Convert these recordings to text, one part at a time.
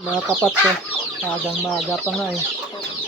Mga kapat ko, agang maaga pa nga eh.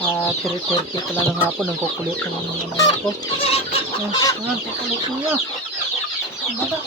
3:30 pala ng hapon, ang kukulit ng ano ko. Kukulit niya. Baba.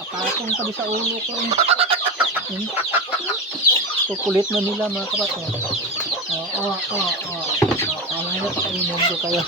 Papatong pa sa ulo ko eh. Kukulit na nila mga kapat ko. Kala nyo pakainin ko kayo.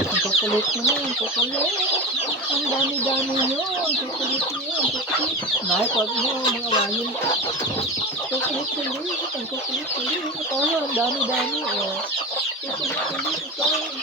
Ang kukulit nyo na, kukulit. Ang dami-dami nyo, ang kukulit nyo, ang kukulit. Huwag nyo, mga wayin. Kukulit. Ang dami-dami.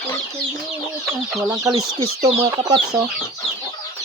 Kukulit. Walang kaliskis to mga kapats, oh.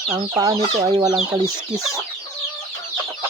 Ang paa nito ay walang kaliskis.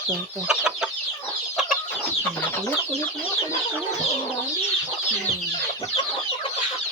Ito. Kulit mo.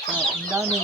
Ang dami.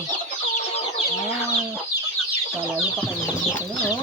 Kala nyo pa kayo nyo kayo.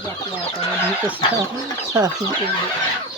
Laklata na dito sa aking kundi.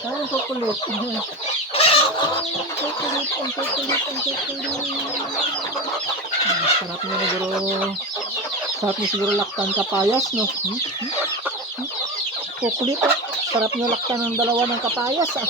Ang kukulit. Ang kukulit. Sarap nyo siguro laktan kapayas, no? Kukulit, oh. Sarap nyo laktan ng dalawa ng kapayas, ah.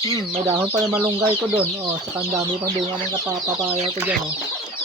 May dahon pa yung malunggay ko doon. Saka ang dami pang bunga ng papaya ko dyan, oh.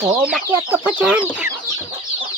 Oo, makiat ka pa dyan.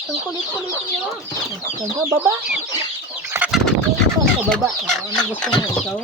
Ang kulit-kulit nyo. Saan ka, baba? Sa baba. Ano gusto mo, ikaw?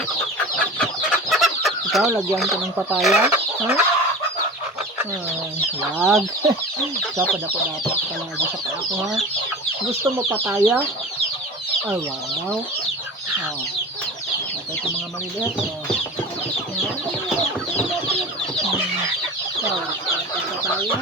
Ikaw, lagyan ko ng papaya? Ha? Lag. Ikaw, padapo-dapo palagi sa paa ko, ha? Gusto mo papaya? Ay, wow. Ito yung mga maliliit, papaya.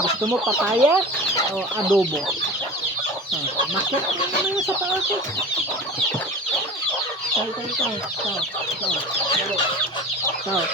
Gusto mo papaya o adobo? Makit naman yung sa paa ko.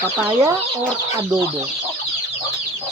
Papaya or adobo?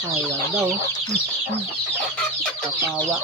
Ayan daw. Patawa.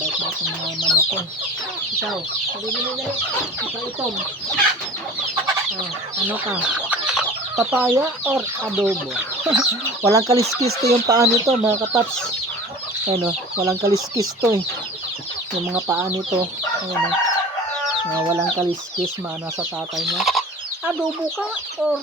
Baik yung mga manok ko. Ikaw, dali. Ikaw itong. Ano ka? Papaya or adobo? Walang kaliskis to yung paa nito mga kapats. Walang kaliskis to eh. Yung mga paa nito. Walang kaliskis, mana sa tatay niya. Adobo ka or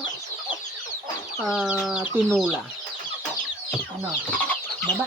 tinula? Baba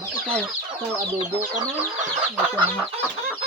ikaw adobo ka na. Ito mga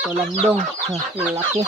tulandong. Laki.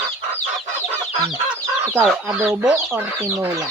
Ikaw, adobo or tinula?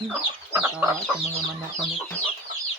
Ito mga manok ko nito.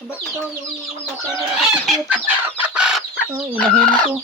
Ba't ikaw yung mata mo nakatikit? Inahin ko.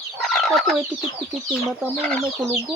Ito ay tikit-tikit yung mata mo. May kulugo.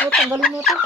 Tanggalin na ito.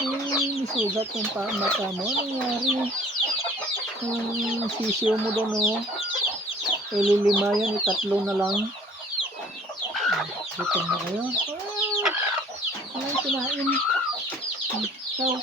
Nisugat yung mata mo. Anong nangyari? Sisiyo mo doon, oh. Ililima yan, 3 na lang. Gutom na kayo. Ayan, kinain. Ikaw.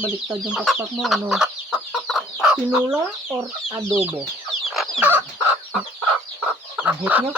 Baliktad yung pakpak mo, tinula or adobo? Ang hit nyo.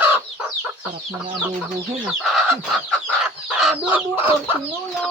Sarap na nga adobohin, eh. Adobo or tinula?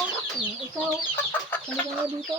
Ikaw, halika nga dito.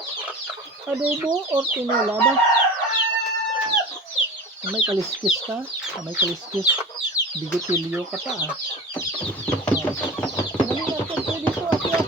Adobo or tinula ba? May kaliskis ka? May kaliskis. Bigotilyo ka pa, ah. Dali natin kayo dito, akyat.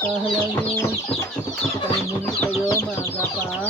Kahalan nyo. Kainin kayo, maaga pa.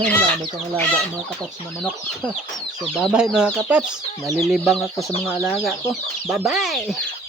Ang dami kong alaga mga kapaps na manok. So, bye-bye mga kapaps. Nalilibang ako sa mga alaga ko. Bye-bye!